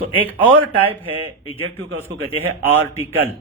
तो एक और टाइप है एडजेक्टिव का, उसको कहते हैं article,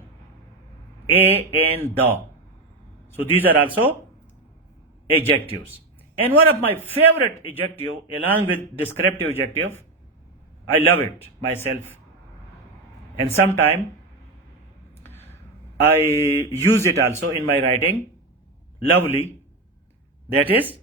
a and the. So these are also adjectives. And one of my favourite adjective along with descriptive adjective, I love it myself, and sometime I use it also in my writing, lovely, that is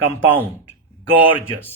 compound, gorgeous,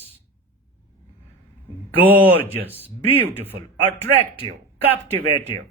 gorgeous, beautiful, attractive, captivative,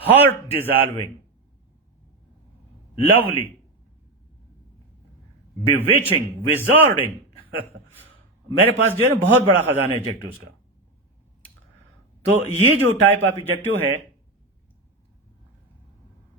heart dissolving, lovely, bewitching, wizarding। मेरे पास जो है ना बहुत बड़ा खजाना है adjectives का। तो ये जो टाइप ऑफ एडजेक्टिव है,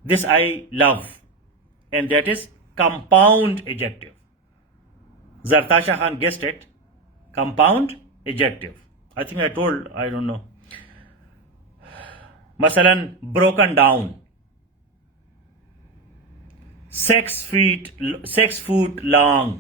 this I love, and that is compound adjective. Zartasha Khan guessed it, compound adjective. I think I told, I don't know. Masalan, broken down, 6 foot long,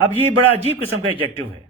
अब ये बड़ा अजीब किस्म का एडजेक्टिव है।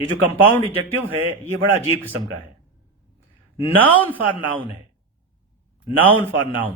ये जो कंपाउंड एडजेक्टिव है ये बड़ा अजीब किस्म का है। नाउन फॉर नाउन है, नाउन फॉर नाउन,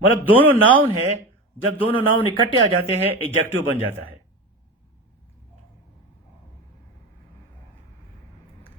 मतलब दोनों नाउन है। जब दोनों नाउन इकट्ठे आ जाते हैं एडजेक्टिव बन जाता है।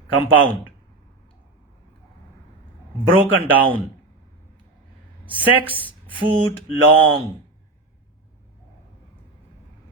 कंपाउंड, ब्रोकन डाउन, 6 फूट लॉन्ग,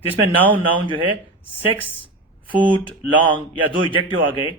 तो इसमें नाउन नाउन जो है 6 फूट लॉन्ग, या दो एडजेक्टिव आ गए।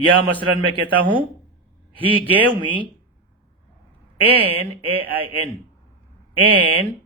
या मसलन मैं कहता हूं He gave me an, A-I-N, and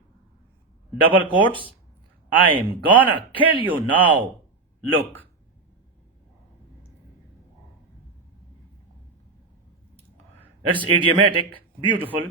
double quotes, I am gonna kill you now. Look. It's idiomatic, beautiful.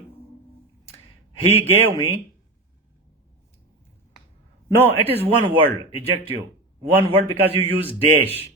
He gave me. No, it is one word, adjective. One word because you use dash.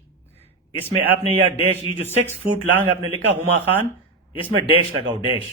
इसमें आपने या dash, ये जो 6 foot long आपने लिखा हुमा खान, इसमें dash लगाओ, dash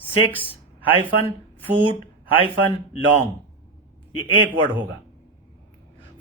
6 hyphen foot hyphen long, ये एक वर्ड होगा.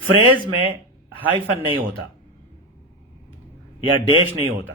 फ्रेज में हाइफन नहीं होता या डैश नहीं होता.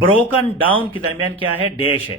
ब्रोकन डाउन के दरमियान क्या है? डैश है.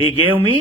He gave me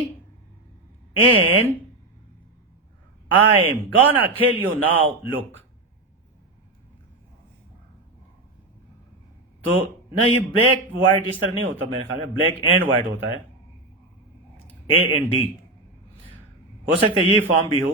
and I am gonna kill you now. Look. तो ना ये ब्लैक व्हाइट इस तरह नहीं होता मेरे ख्याल में, ब्लैक एंड व्हाइट होता है, A&D. हो सकता है ये फॉर्म भी हो,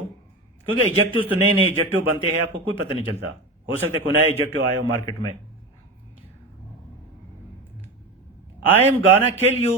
क्योंकि एडजेक्टिव तो नए नए एडजेक्टिव बनते हैं, आपको कोई पता नहीं चलता. हो सकता है कोई नया एडजेक्टिव आया हो मार्केट में. आई एम गाना किल यू,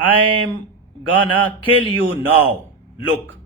आई एम गाना kill you now. Look.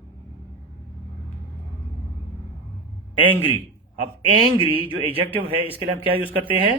Angry. अब एंग्री जो एडजेक्टिव है, इसके लिए हम क्या यूज करते हैं?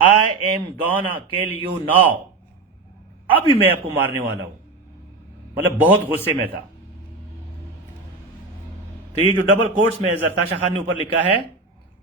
आई एम गाना किल यू नाउ. अभी मैं आपको मारने वाला हूं, मतलब बहुत गुस्से में था. तो ये जो डबल कोट्स में जरताशा खान ने ऊपर लिखा है,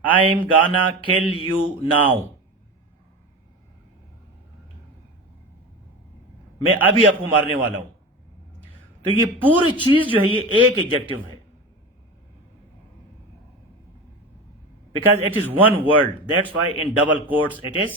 आई एम गाना किल यू नाउ, मैं अभी आपको मारने वाला हूं. तो ये पूरी चीज जो है ये एक एडजेक्टिव है, because it is one word. That's why in double quotes it is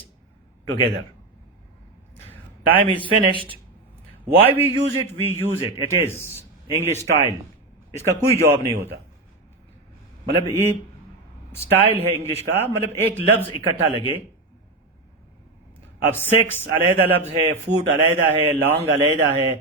together. Time is finished. Why we use it? We use it. It is English style. इसका कोई जवाब नहीं होता. मतलब ये स्टाइल है इंग्लिश का, मतलब एक लफ्ज इकट्ठा लगे. अब सेक्स अलहदा लफ्ज है, फूट अलहदा है, लॉन्ग अलहदा है,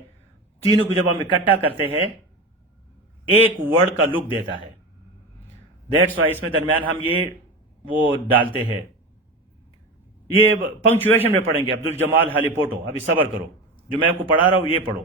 तीनों को जब हम इकट्ठा करते हैं एक वर्ड का लुक देता है. दैट्स वाई इसमें दरमियान हम ये वो डालते हैं. ये पंक्चुएशन में पढ़ेंगे. अब्दुल जमाल हालीपोटो. अभी सब्र करो, जो मैं आपको पढ़ा रहा हूं ये पढ़ो.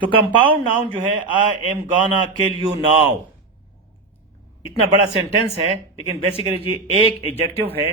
तो कंपाउंड नाउन जो है, आई एम गाना किल यू नाउ, इतना बड़ा सेंटेंस है, लेकिन बेसिकली ये एक एडजेक्टिव है,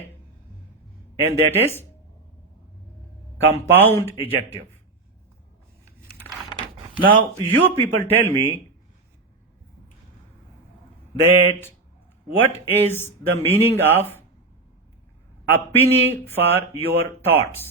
and that is compound adjective. Now you people tell me that what is the meaning of a penny for your thoughts.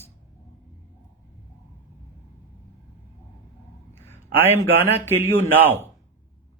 I am gonna kill you now.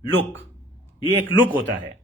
Look. ये एक look होता है.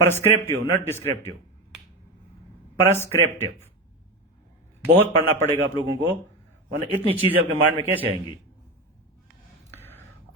prescriptive, not descriptive. prescriptive. बहुत पढ़ना पड़ेगा आप लोगों को, वरना इतनी चीजें आपके माइंड में कैसे आएंगी.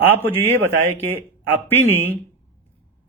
आप मुझे ये बताएं कि a penny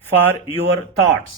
for your thoughts.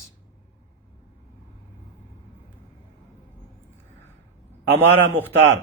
Amara Mukhtar.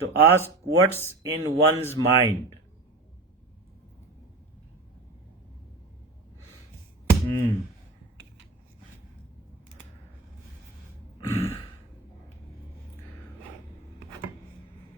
To ask what's in one's mind.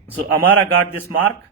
So Amara got this mark.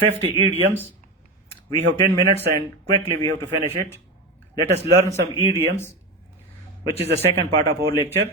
50 idioms. We have 10 minutes and quickly we have to finish it. Let us learn some idioms, which is the second part of our lecture.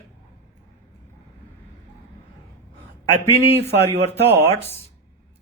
A penny for your thoughts,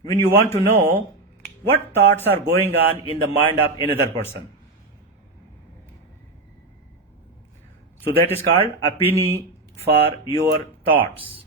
when you want to know what thoughts are going on in the mind of another person. So that is called a penny for your thoughts.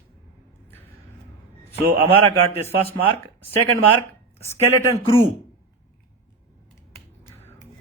So Amara got this first mark. Second mark, skeleton crew.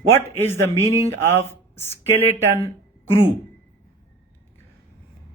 What is the meaning of skeleton crew?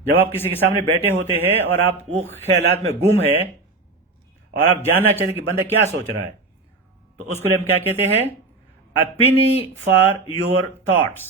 जब आप किसी के सामने बैठे होते हैं और आप वो ख्यालात में गुम है और आप जानना चाहते कि बंदा क्या सोच रहा है, तो उसको लिए हम क्या कहते हैं? A penny for your thoughts.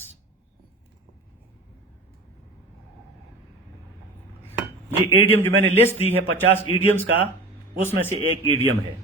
ये इडियम जो मैंने लिस्ट दी है 50 इडियम्स का, उसमें से एक इडियम है.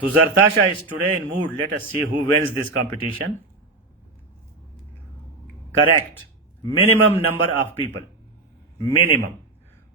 So Zartasha is today in mood. Let us see who wins this competition. Correct. Minimum number of people, minimum,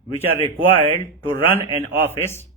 which are required to run an office.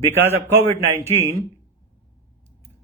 Because of COVID-19,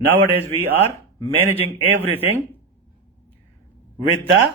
nowadays we are managing everything with the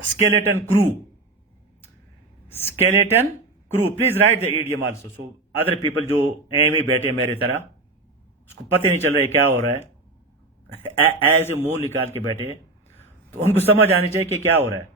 skeleton crew. Skeleton crew. Please write the idiom also. So other people जो M ही बैठे मेरे तरह, उसको पता नहीं चल रहा है क्या हो रहा है, ऐसे मुंह निकाल के बैठे, तो उनको समझ आनी चाहिए कि क्या हो रहा है.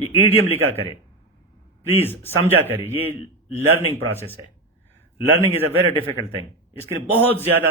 ये इडियम लिखा करे, प्लीज समझा करे. ये लर्निंग प्रोसेस है. Learning is a very difficult thing. इसके लिए बहुत ज्यादा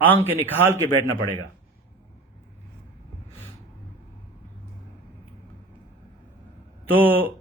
आंख के निकाल के बैठना पड़ेगा. तो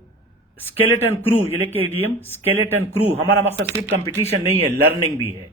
स्केलेटन क्रू, ये लिख के इडियम स्केलेटन क्रू. हमारा मकसद सिर्फ कंपटीशन नहीं है, लर्निंग भी है.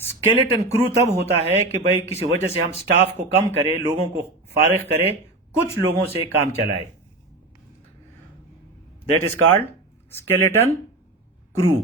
स्केलेटन क्रू तब होता है कि भाई किसी वजह से हम स्टाफ को कम करें, लोगों को फारिग करें, कुछ लोगों से काम चलाए. That is called skeleton crew.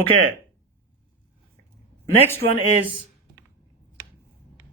Okay, next one is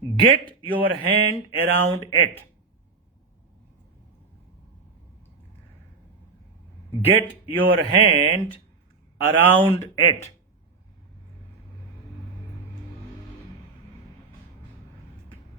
get your hand around it. Gate your hand around it.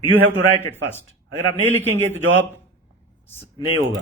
You have to write it first. अगर आप नहीं लिखेंगे तो जवाब नहीं होगा.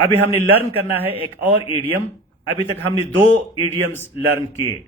अभी हमने लर्न करना है एक और इडियम. अभी तक हमने 2 इडियम्स लर्न किए.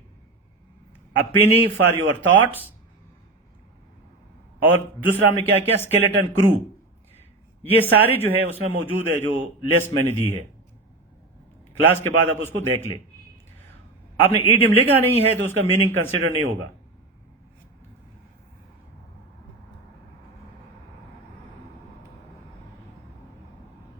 अ पेनी फॉर योर थॉट्स, और दूसरा हमने क्या किया, स्केलेटन क्रू. ये सारी जो है उसमें मौजूद है, जो लिस्ट मैंने दी है. क्लास के बाद आप उसको देख ले. आपने इडियम लिखा नहीं है तो उसका मीनिंग कंसिडर नहीं होगा.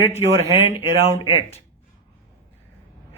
Get your hand around it.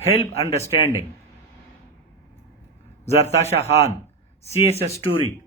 Help understanding. Zartasha Khan, CSS story.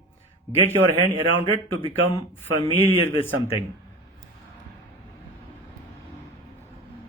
Get your hand around it to become familiar with something.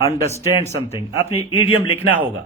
Understand something. अपनी इडियम लिखना होगा.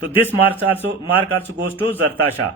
तो this mark also goes to Zartasha.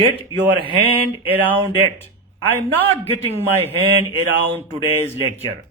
Get your hand around it. I am not getting my hand around today's lecture.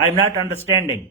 I am not understanding.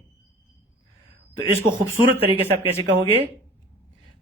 तो इसको खूबसूरत तरीके से आप कैसे कहोगे,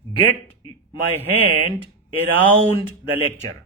get my hand around the lecture.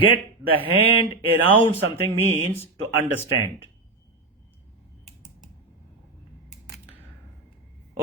Get the hand around something means to understand.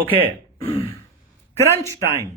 Okay. Crunch time.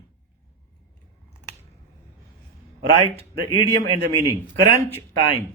Write the idiom and the meaning. Crunch time.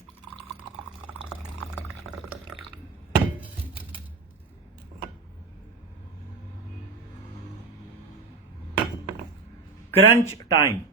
Crunch time.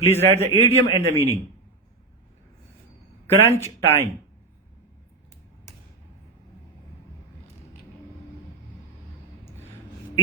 Please write the idiom and the meaning. Crunch time.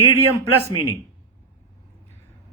Idiom plus meaning.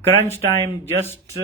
Crunch time just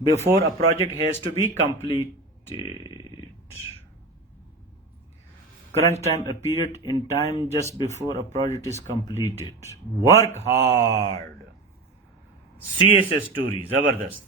before a project has to be completed. Crunch time, a period in time just before a project is completed. Work hard. CSS story जबरदस्त.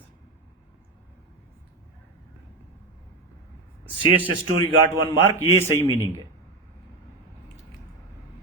CSS story got 1 mark. ये सही meaning है.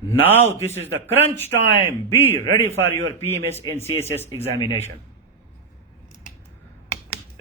Now this is the crunch time. Be ready for your PMS and CSS examination.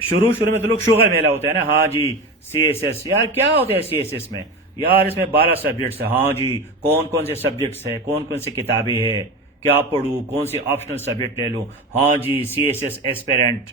शुरू में तो लोग sugar मेला होता है ना. हाँ जी, CSS यार क्या होता है CSS में, यार इसमें 12 सब्जेक्ट्स है. हाँ जी, कौन कौन से सब्जेक्ट्स है, कौन कौन सी किताबें हैं, क्या पढ़ूं, कौन सी ऑप्शनल सब्जेक्ट ले लूं. हाँ जी, CSS एस्पिरेंट.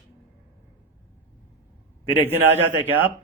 फिर एक दिन आ जाता है कि आप,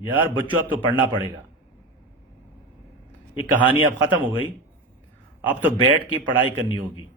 यार बच्चों अब तो पढ़ना पड़ेगा. ये कहानी अब खत्म हो गई, अब तो बैठ के पढ़ाई करनी होगी.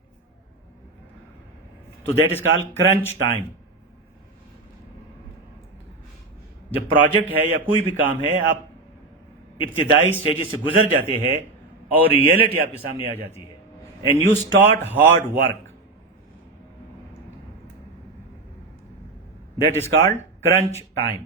तो that is called crunch time. जब प्रोजेक्ट है या कोई भी काम है, आप इब्तिदाई स्टेजेस से गुजर जाते हैं और रियलिटी आपके सामने आ जाती है. And you start hard work. That is called crunch time.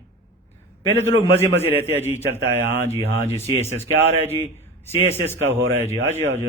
पहले तो लोग मजे मजे रहते हैं जी, चलता है, हाँ जी CSS क्या आ रहा है जी, CSS कब हो रहा है जी, आज आज।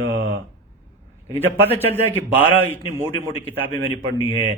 लेकिन जब पता चल जाए कि 12 इतनी मोटी मोटी किताबें मैंने पढ़नी है,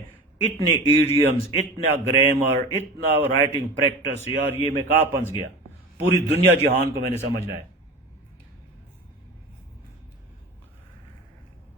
इतने इडियम्स, इतना ग्रामर, इतना राइटिंग प्रैक्टिस, यार ये मैं कहाँ फंस गया, पूरी दुनिया जहान को मैंने समझना है।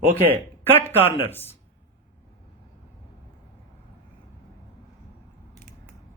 Okay, cut corners.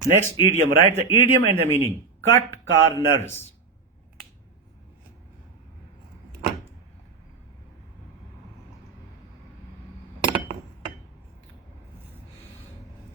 Next idiom, write the idiom and the meaning. Cut corners.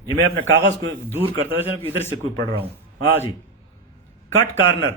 ये मैं अपने कागज को दूर करता हूं कि इधर से कोई पढ़ रहा हूं। हाँ जी, cut corner.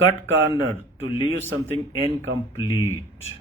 Cut corner, to leave something incomplete,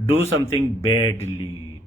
do something badly,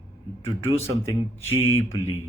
to do something cheaply.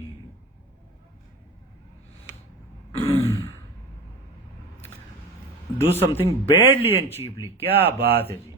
Do something badly and cheaply. क्या बात है जी।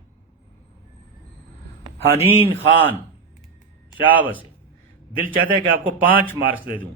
हनीन खान, शाबाश है। दिल चाहता है कि आपको 5 मार्क्स दे दूं।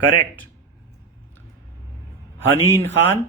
Correct. हनीन Khan,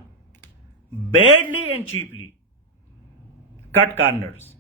badly and cheaply, cut corners.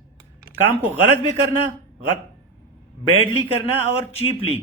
काम को गलत भी करना, बैडली करना, और चीपली,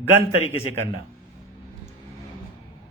गंद तरीके से करना।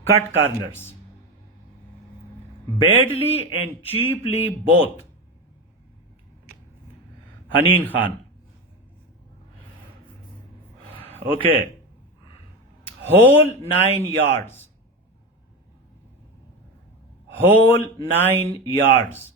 Cut corners, badly and cheaply both. Haneen Khan. Okay, whole 9 yards, whole 9 yards।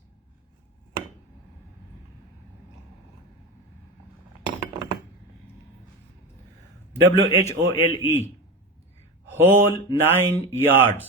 WHOLE, whole 9 yards.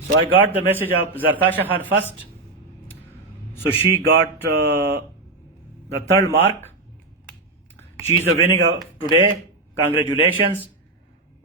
So I got the message of Zartasha Khan first. So she got the 3rd mark. She is the winner of today. Congratulations.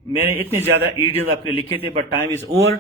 मैंने इतने ज़्यादा idioms आपके लिखे थे, but time is over.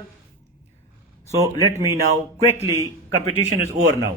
So let me now quickly, competition is over now.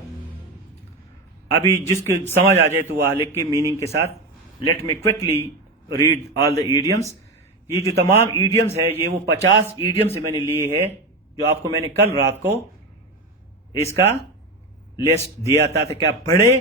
अभी जिसके समझ आ जाए तो वह लिख के मीनिंग के साथ, let me quickly read all the idioms. ये जो तमाम idioms है, ये वो 50 idioms से मैंने लिए है, जो आपको मैंने कल रात को इसका लिस्ट दिया था कि आप पढ़े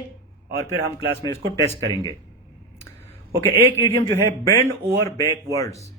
और फिर हम क्लास में इसको टेस्ट करेंगे। ओके, एक इडियम जो है bend over backwards.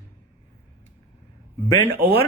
Bend over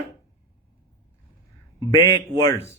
backwards.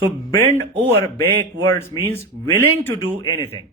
So bend over backwards means willing to do anything.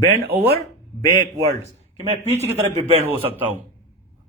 Bend over backwards, कि मैं पीछे की तरफ भी बेंड हो सकता हूं,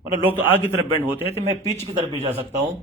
मतलब लोग तो आगे की तरफ बेंड होते हैं, तो मैं पीछे की तरफ भी जा सकता हूं।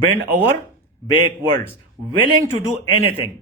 Bend over backwards, willing to do anything.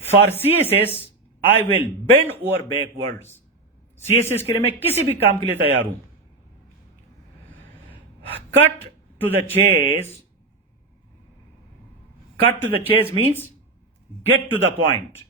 For CSS, I will bend over backwards. CSS के लिए मैं किसी भी काम के लिए तैयार हूं। Cut to the chase. Cut to the chase means get to the point.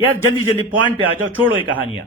यार जल्दी जल्दी पॉइंट पे आ जाओ, छोड़ो ये कहानियां।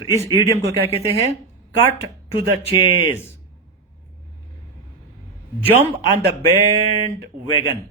तो इस इडियम को क्या कहते हैं? Cut to the chase. Jump on the band wagon.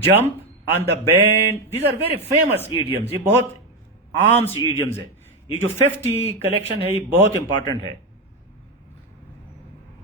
Jump on the band, these are very famous idioms. ये बहुत आम सी इडियम्स है। ये जो 50 कलेक्शन है, ये बहुत इंपॉर्टेंट है।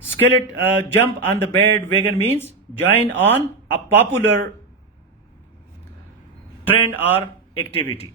स्केलेट, jump on the band wagon means join on a popular trend और एक्टिविटी।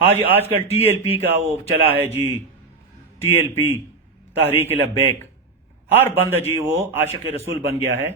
हाँ जी, आजकल TLP का वो चला है जी, TLP, तहरीक लब्बैक। हर बंदा जी वो आशिक रसूल बन गया है।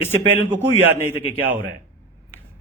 इससे पहले उनको कोई याद नहीं था कि क्या हो रहा है।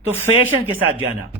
तो फैशन के साथ जाना,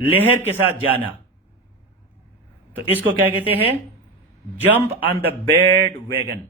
लहर के साथ जाना, तो इसको क्या कहते हैं? Jump on the bandwagon.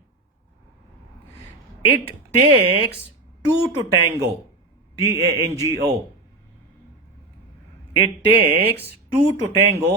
It takes 2 to tango, TANGO. It takes two to tango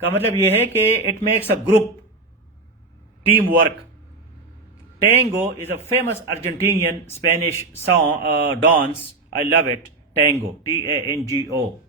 का मतलब ये है कि it makes a group, teamwork. Tango is a famous Argentinian Spanish song, dance. I love it. Tango, Tango.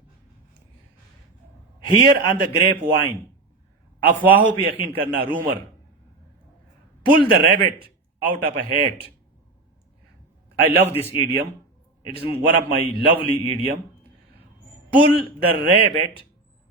Here on the grapevine, अफवाहों पे यकीन करना, rumor. Pull the rabbit out of a hat. I love this idiom. It is one of my lovely idiom. Pull the rabbit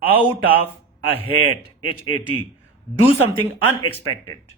out of a hat. Hat. Do something unexpected.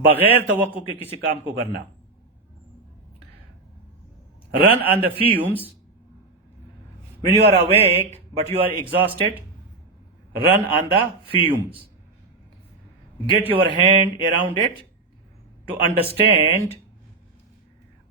बगैर तवक्को के किसी काम को करना. Run on the fumes. When you are awake but you are exhausted, run on the fumes. Get your hand around it to understand.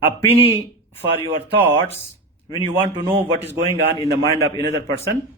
A penny for your thoughts when you want to know what is going on in the mind of another person.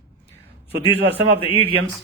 So these were some of the idioms.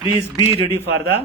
Please be ready for the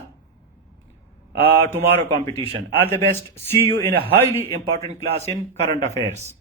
tomorrow competition. All the best. See you in a highly important class in current affairs.